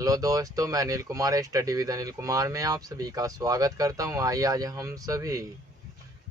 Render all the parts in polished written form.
Hello दोस्तों, मैं Anil Kumar study with Anil Kumar में आप सभी का स्वागत करता हूं। आइए आज हम सभी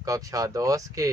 कक्षा 10 के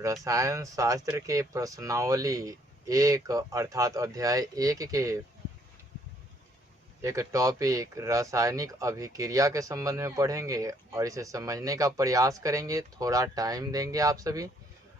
रसायन शास्त्र के प्रश्नावली एक अर्थात अध्याय 1 के एक टॉपिक रासायनिक अभिक्रिया के संबंध में पढ़ेंगे और इसे समझने का प्रयास करेंगे। थोड़ा टाइम देंगे आप सभी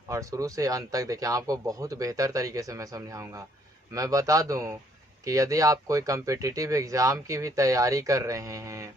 और शुरू से अंत तक देखें, आपको बहुत बेहतर तरीके से मैं समझाऊंगा। मैं बता दूं कि यदि आप कोई कम्पिटिटिव एग्ज़ाम की भी तैयारी कर रहे हैं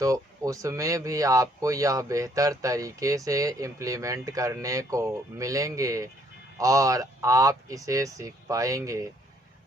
तो उसमें भी आपको यह बेहतर तरीके से इम्प्लीमेंट करने को मिलेंगे और आप इसे सीख पाएंगे।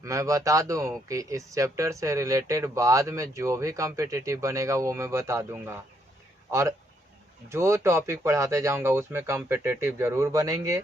मैं बता दूं कि इस चैप्टर से रिलेटेड बाद में जो भी कम्पिटिटिव बनेगा वो मैं बता दूंगा और जो टॉपिक पढ़ाते जाऊंगा उसमें कम्पिटिटिव ज़रूर बनेंगे,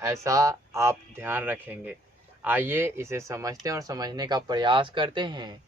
ऐसा आप ध्यान रखेंगे। आइए इसे समझते हैं और समझने का प्रयास करते हैं।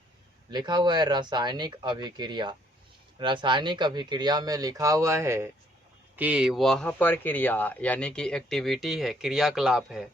लिखा हुआ है रासायनिक अभिक्रिया। रासायनिक अभिक्रिया में लिखा हुआ है कि वह प्रक्रिया यानी कि एक्टिविटी है, क्रियाकलाप है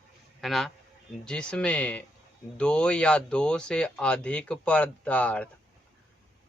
ना, जिसमें दो या दो से अधिक पदार्थ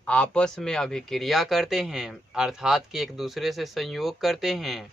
आपस में अभिक्रिया करते हैं, अर्थात कि एक दूसरे से संयोग करते हैं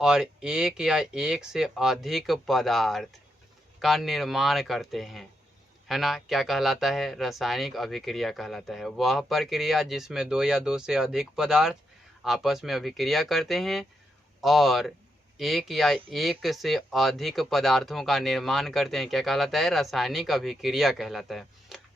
और एक या एक से अधिक पदार्थ का निर्माण करते हैं, है ना। क्या कहलाता है? रासायनिक अभिक्रिया कहलाता है वह प्रक्रिया जिसमें दो या दो से अधिक पदार्थ आपस में अभिक्रिया करते हैं और एक या एक से अधिक पदार्थों का निर्माण करते हैं। क्या कहलाता है? रासायनिक अभिक्रिया कहलाता है।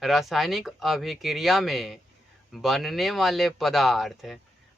रासायनिक अभिक्रिया में बनने वाले पदार्थ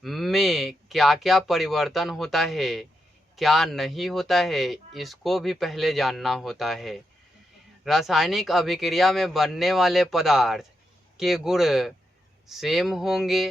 में क्या क्या परिवर्तन होता है, क्या नहीं होता है, इसको भी पहले जानना होता है। रासायनिक अभिक्रिया में बनने वाले पदार्थ के गुण सेम होंगे,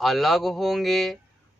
अलग होंगे,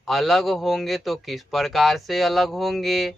अलग होंगे तो किस प्रकार से अलग होंगे,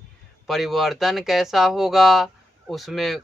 परिवर्तन कैसा होगा, उसमें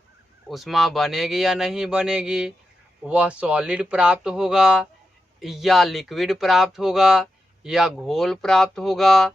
ऊष्मा बनेगी या नहीं बनेगी, वह सॉलिड प्राप्त होगा या लिक्विड प्राप्त होगा या घोल प्राप्त होगा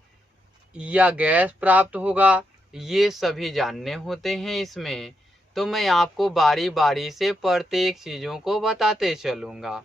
या गैस प्राप्त होगा, ये सभी जानने होते हैं इसमें। तो मैं आपको बारी बारी से प्रत्येक चीज़ों को बताते चलूँगा,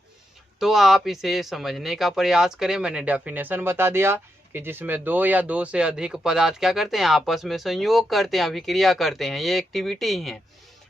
तो आप इसे समझने का प्रयास करें। मैंने डेफिनेशन बता दिया कि जिसमें दो या दो से अधिक पदार्थ क्या करते हैं, आपस में संयोग करते हैं, अभिक्रिया करते हैं। ये एक्टिविटी हैं।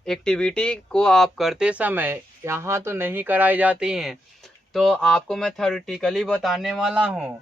एक्टिविटी को आप करते समय यहाँ तो नहीं कराई जाती हैं, तो आपको मैं थ्योरेटिकली बताने वाला हूँ।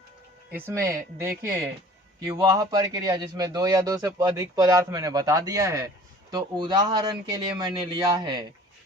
इसमें देखिए कि वह प्रक्रिया जिसमें दो या दो से अधिक पदार्थ मैंने बता दिया है। तो उदाहरण के लिए मैंने लिया है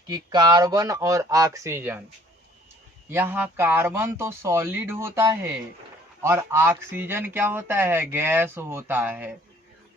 कि कार्बन और ऑक्सीजन। यहाँ कार्बन तो सॉलिड होता है और ऑक्सीजन क्या होता है, गैस होता है।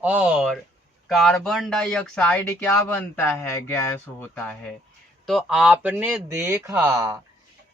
और कार्बन डाइऑक्साइड क्या बनता है, गैस होता है। तो आपने देखा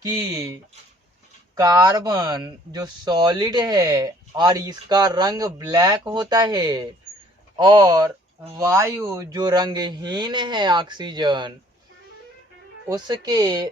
कि कार्बन जो सॉलिड है और इसका रंग ब्लैक होता है और वायु जो रंगहीन है ऑक्सीजन, उसके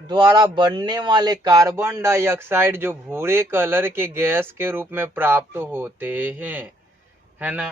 द्वारा बनने वाले कार्बन डाइऑक्साइड जो भूरे कलर के गैस के रूप में प्राप्त होते हैं, है ना।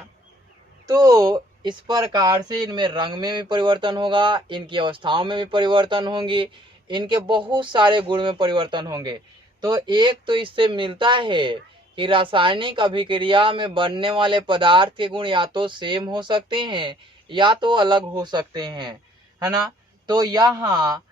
तो इस प्रकार से इनमें रंग में भी परिवर्तन होगा, इनकी अवस्थाओं में भी परिवर्तन होंगी, इनके बहुत सारे गुण में परिवर्तन होंगे। तो एक तो इससे मिलता है कि रासायनिक अभिक्रिया में बनने वाले पदार्थ के गुण या तो सेम हो सकते हैं या तो अलग हो सकते हैं, है ना। तो यहाँ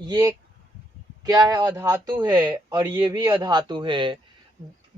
ये क्या है, अधातु है और ये भी अधातु है।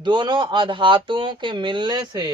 दोनों अधातुओं के मिलने से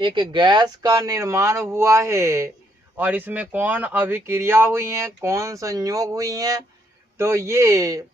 एक गैस का निर्माण हुआ है और इसमें कौन अभिक्रिया हुई है, कौन संयोग हुई है, तो ये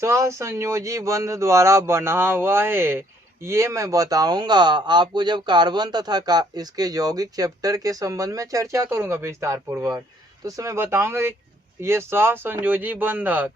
सहसंयोजी बंध द्वारा बना हुआ है। ये मैं बताऊंगा आपको जब कार्बन तथा इसके यौगिक चैप्टर के संबंध में चर्चा करूंगा विस्तार पूर्वक, तो उसमें बताऊंगा कि ये सहसंयोजी बंधक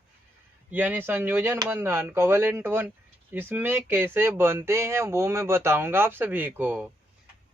यानी संयोजन बंधन, कोवेलेंट बंध, इसमें कैसे बनते हैं वो मैं बताऊंगा आप सभी को।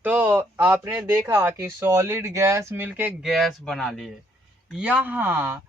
तो आपने देखा कि सॉलिड गैस मिलके गैस बना लिए। यहाँ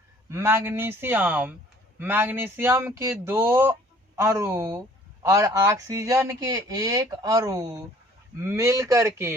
मैग्नीशियम के दो अणु और ऑक्सीजन के एक अणु मिल करके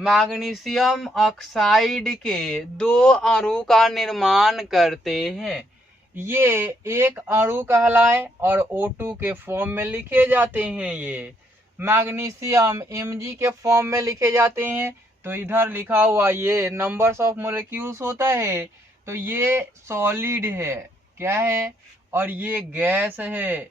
मैग्नीशियम ऑक्साइड के 2 अणु का निर्माण करते हैं। ये एक अणु कहलाए और O2 के फॉर्म में लिखे जाते हैं। ये मैग्नीशियम Mg के फॉर्म में लिखे जाते हैं। तो इधर लिखा हुआ ये नंबर्स ऑफ मोलिक्यूल्स होता है, तो ये सॉलिड है, क्या है, और ये गैस है।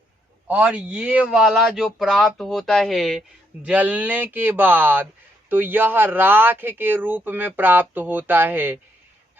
और ये वाला जो प्राप्त होता है जलने के बाद, तो यह राख के रूप में प्राप्त होता है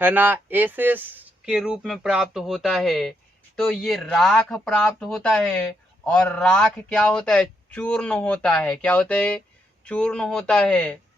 ना, एसेस के रूप में प्राप्त होता है। तो ये राख प्राप्त होता है, और राख क्या होता है, चूर्ण होता है। क्या होता है, चूर्ण होता है।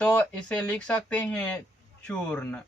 तो इसे लिख सकते हैं चूर्ण,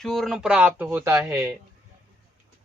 चूर्ण प्राप्त होता है।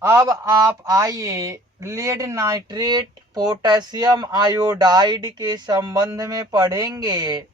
अब आप आइए लेड नाइट्रेट पोटेशियम आयोडाइड के संबंध में पढ़ेंगे।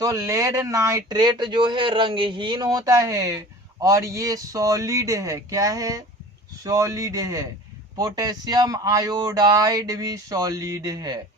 तो लेड नाइट्रेट जो है रंगहीन होता है और ये सॉलिड है। क्या है, सॉलिड है। पोटेशियम आयोडाइड भी सॉलिड है।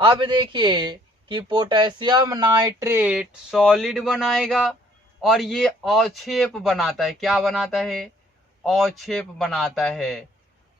अब देखिए कि पोटेशियम नाइट्रेट सॉलिड बनाएगा और ये अवक्षेप बनाता है। क्या बनाता है, अवक्षेप बनाता है।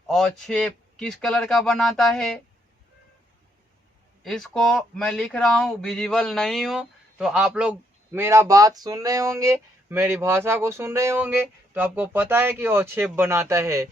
अवक्षेप किस कलर का बनाता है, इसको मैं लिख रहा हूँ, विजिबल नहीं हो तो आप लोग मेरा बात सुन रहे होंगे, मेरी भाषा को सुन रहे होंगे, तो आपको पता है कि अवक्षेप बनाता है।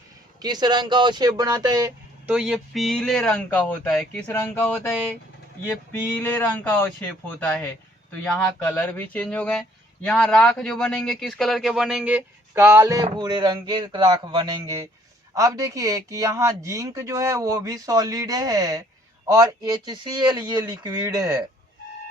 किस रंग का अवक्षेप बनाता है, तो ये पीले रंग का होता है। किस रंग का होता है, ये पीले रंग का अवक्षेप होता है। तो यहाँ कलर भी चेंज हो गए। यहाँ राख जो बनेंगे किस कलर के बनेंगे, काले भूरे रंग के राख बनेंगे। अब देखिए कि यहाँ जिंक जो है वो भी सॉलिड है और HCl ये लिक्विड है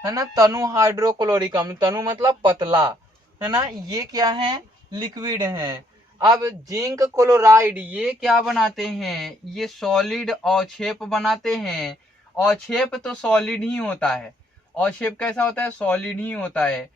ना। तनु हाइड्रोक्लोरिक अम्ल, तनु मतलब पतला, है ना, ये क्या है, लिक्विड है। अब जिंक क्लोराइड ये क्या बनाते हैं, ये सॉलिड अवक्षेप बनाते हैं। अवक्षेप तो सॉलिड ही होता है। अवक्षेप कैसा होता है, सॉलिड ही होता है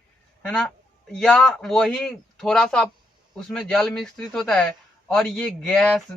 ना, या वही थोड़ा सा उसमें जल मिश्रित होता है और ये गैस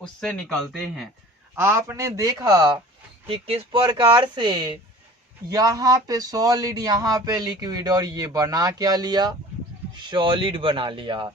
उससे निकलते हैं। आपने देखा कि किस प्रकार से यहाँ पे सॉलिड, यहाँ पे लिक्विड, और ये बना क्या लिया, सॉलिड बना लिया,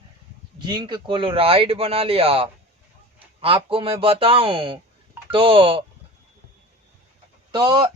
जिंक क्लोराइड बना लिया। आपको मैं बताऊं तो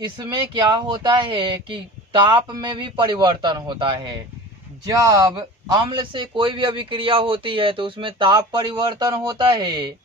इसमें क्या होता है कि ताप में भी परिवर्तन होता है। जब अम्ल से कोई भी अभिक्रिया होती है तो उसमें ताप परिवर्तन होता है।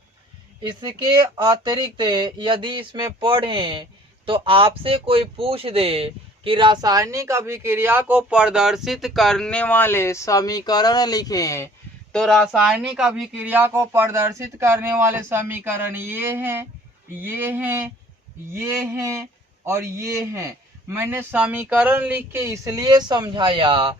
इसके अतिरिक्त यदि इसमें पढ़ें तो आपसे कोई पूछ दे कि रासायनिक अभिक्रिया को प्रदर्शित करने वाले समीकरण लिखें, तो रासायनिक अभिक्रिया को प्रदर्शित करने वाले समीकरण ये हैं, ये हैं, ये हैं और ये हैं। मैंने समीकरण लिख के इसलिए समझाया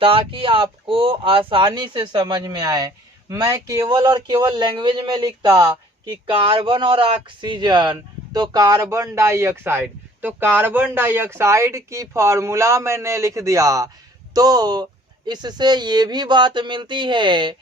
ताकि आपको आसानी से समझ में आए। मैं केवल और केवल लैंग्वेज में लिखता कि कार्बन और ऑक्सीजन, तो कार्बन डाइऑक्साइड, तो कार्बन डाइऑक्साइड की फॉर्मूला मैंने लिख दिया। तो इससे ये भी बात मिलती है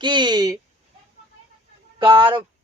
कि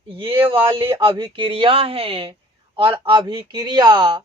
ये वाली अभिक्रिया हैं और अभिक्रिया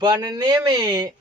बनने में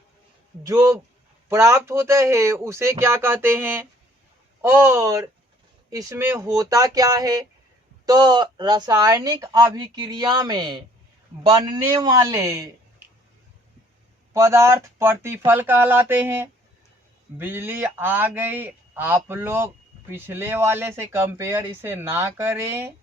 जो प्राप्त होता है उसे क्या कहते हैं, और इसमें होता क्या है, तो रासायनिक अभिक्रिया में बनने वाले पदार्थ प्रतिफल कहलाते हैं। बिजली आ गई, आप लोग पिछले वाले से कंपेयर इसे ना करें,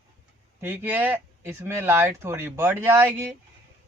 ठीक है, इसमें लाइट थोड़ी बढ़ जाएगी।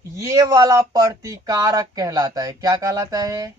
ये वाला प्रतिकारक कहलाता है। क्या कहलाता है,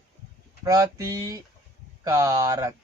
प्रतिकारक।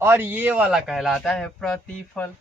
और ये वाला कहलाता है प्रतिफल।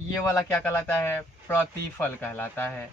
ये वाला क्या कहलाता है, प्रतिफल कहलाता है।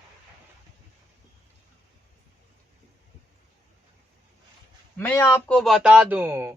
मैं आपको बता दूं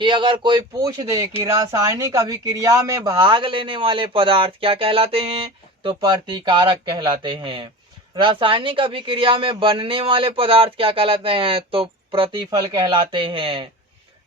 कि अगर कोई पूछ दे कि रासायनिक अभिक्रिया में भाग लेने वाले पदार्थ क्या कहलाते हैं, तो प्रतिकारक कहलाते हैं। रासायनिक अभिक्रिया में बनने वाले पदार्थ क्या कहलाते हैं, तो प्रतिफल कहलाते हैं,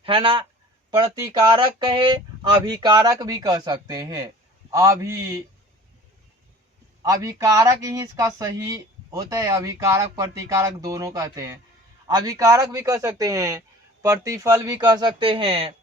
है ना। प्रतिकारक कहे, अभिकारक भी कह सकते हैं, अभिकारक ही इसका सही होता है। अभिकारक प्रतिकारक दोनों कहते हैं। अभिकारक भी कह सकते हैं, प्रतिफल भी कह सकते हैं,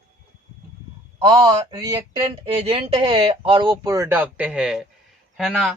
और रिएक्टेंट एजेंट है और वो प्रोडक्ट है ना।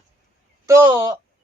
तो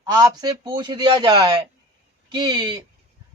आपसे पूछ दिया जाए कि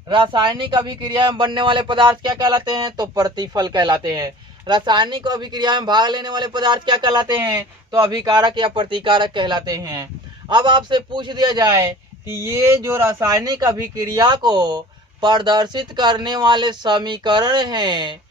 रासायनिक अभिक्रिया में बनने वाले पदार्थ क्या कहलाते हैं, तो प्रतिफल कहलाते हैं। रासायनिक अभिक्रिया में भाग लेने वाले पदार्थ क्या कहलाते हैं, तो अभिकारक या प्रतिकारक कहलाते हैं। अब आपसे पूछ दिया जाए कि ये जो रासायनिक अभिक्रिया को प्रदर्शित करने वाले समीकरण हैं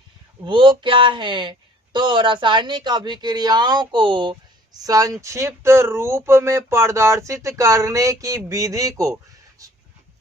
वो क्या हैं, तो रासायनिक अभिक्रियाओं को संक्षिप्त रूप में प्रदर्शित करने की विधि को,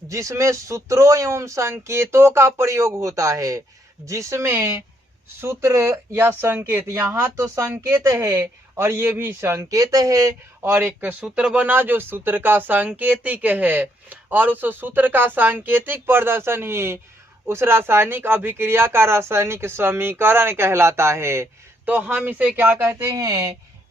जिसमें सूत्रों एवं संकेतों का प्रयोग होता है, जिसमें सूत्र या संकेत, यहाँ तो संकेत है और ये भी संकेत है, और एक सूत्र बना जो सूत्र का सांकेतिक है, और उस सूत्र का सांकेतिक प्रदर्शन ही उस रासायनिक अभिक्रिया का रासायनिक समीकरण कहलाता है। तो हम इसे क्या कहते हैं,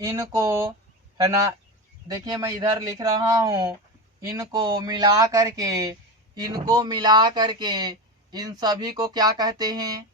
इनको, है ना, देखिए मैं इधर लिख रहा हूँ, इनको मिला करके इन सभी को क्या कहते हैं,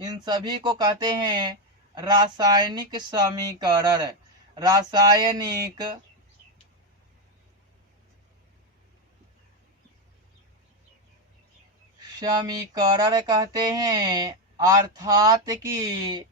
इन सभी को कहते हैं रासायनिक समीकरण। रासायनिक समीकरण कहते हैं, अर्थात कि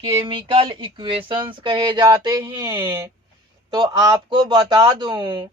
केमिकल इक्वेशंस कहे जाते हैं। तो आपको बता दूं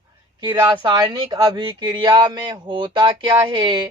कि रासायनिक अभिक्रिया में होता क्या है,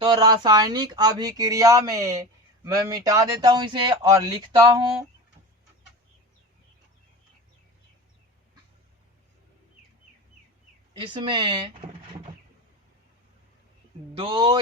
तो रासायनिक अभिक्रिया में, मैं मिटा देता हूं इसे और लिखता हूं, इसमें दो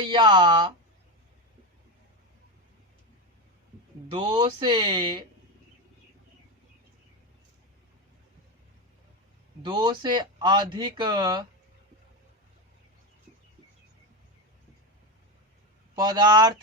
से अधिक पदार्थ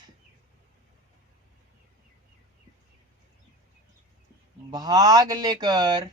भाग लेकर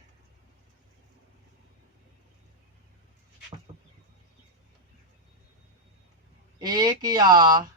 एक या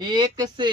एक से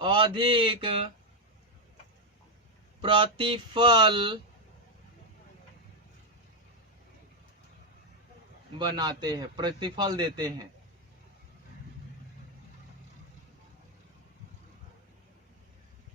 अधिक प्रतिफल बनाते हैं, प्रतिफल देते हैं।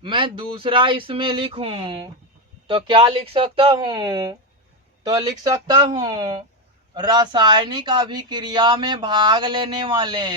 मैं दूसरा इसमें लिखूं तो क्या लिख सकता हूं, तो लिख सकता हूं रासायनिक अभिक्रिया में भाग लेने वाले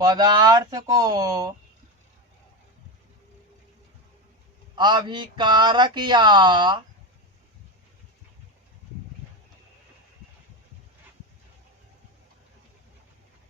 पदार्थ को अभिकारक या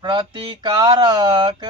प्रतिकारक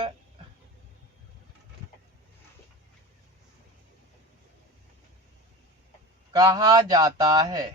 कहा जाता है।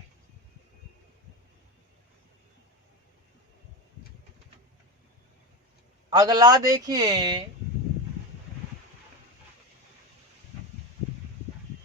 अगला देखिए,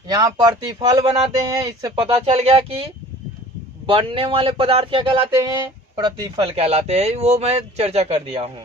यहाँ प्रतिफल बनाते हैं, इससे पता चल गया कि बनने वाले पदार्थ क्या कहलाते हैं, प्रतिफल कहलाते हैं, वो मैं चर्चा कर दिया हूं।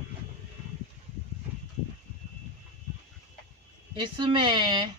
इसमें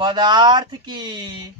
पदार्थ की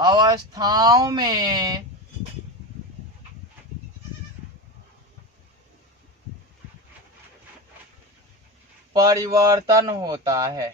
अवस्थाओं में परिवर्तन होता है।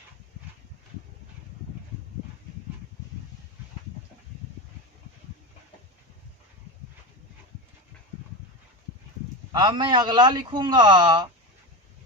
अब मैं अगला लिखूंगा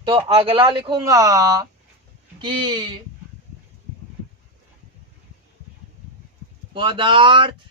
तो अगला लिखूंगा कि पदार्थ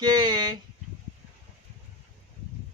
के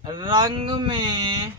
रंग में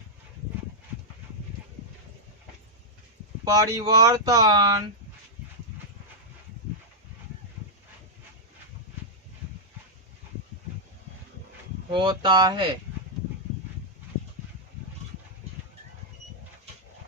परिवर्तन होता है।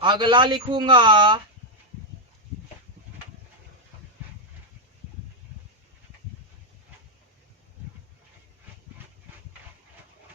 अगला लिखूंगा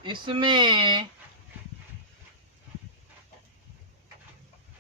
इसमें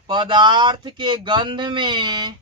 पदार्थ के गंध में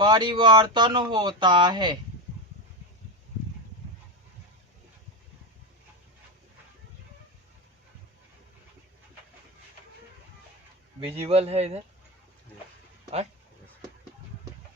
परिवर्तन होता है। विजुअल है इधर।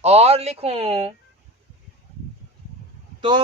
और लिखूं तो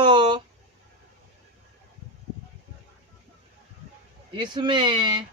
इसमें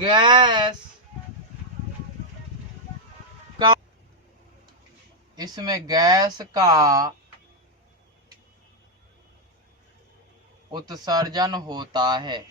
गैस का उत्सर्जन होता है।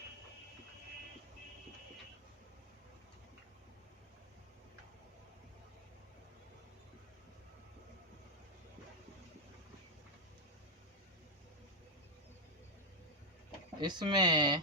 इसमें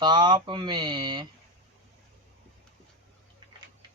ताप में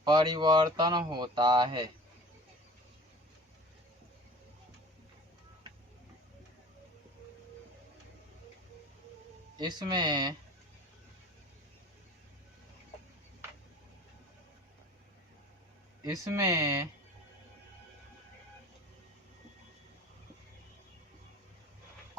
परिवर्तन होता है। इसमें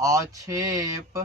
आक्षेप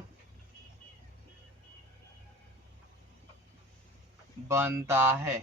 बनता है।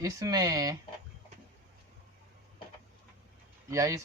इसमें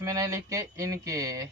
नहीं लिख के इनके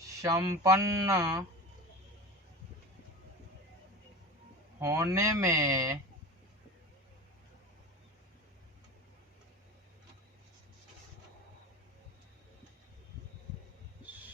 संपन्न होने में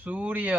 सूर्य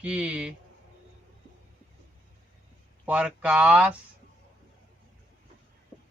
की प्रकाश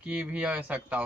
की भी आवश्यकता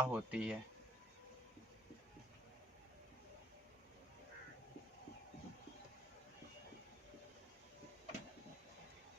होती है।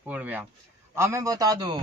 पूर्ण विराम। अब मैं बता दूं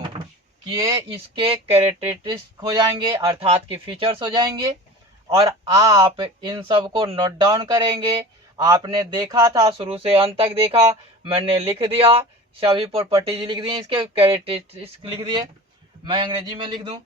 कि ये इसके कैरेक्टरिस्टिक्स हो जाएंगे, अर्थात की फीचर्स हो जाएंगे, और आप इन सब को नोट डाउन करेंगे। आपने देखा था, शुरू से अंत तक देखा, मैंने लिख दिया, सभी प्रॉपर्टीज लिख दिए, इसके कैरेक्टरिस्टिक्स लिख दिए। मैं अंग्रेजी में लिख दूं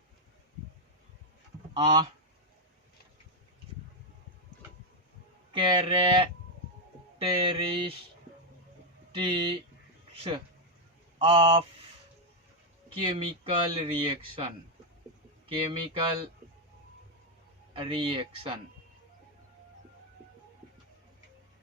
कैरेक्टरिस्टिक्स ऑफ केमिकल रिएक्शन।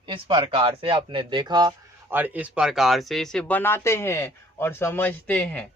इस प्रकार से आपने देखा और इस प्रकार से इसे बनाते हैं और समझते हैं।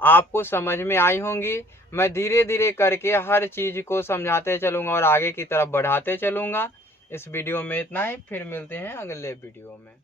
आपको समझ में आई होंगी। मैं धीरे धीरे करके हर चीज को समझाते चलूंगा और आगे की तरफ बढ़ाते चलूंगा। इस वीडियो में इतना ही, फिर मिलते हैं अगले वीडियो में।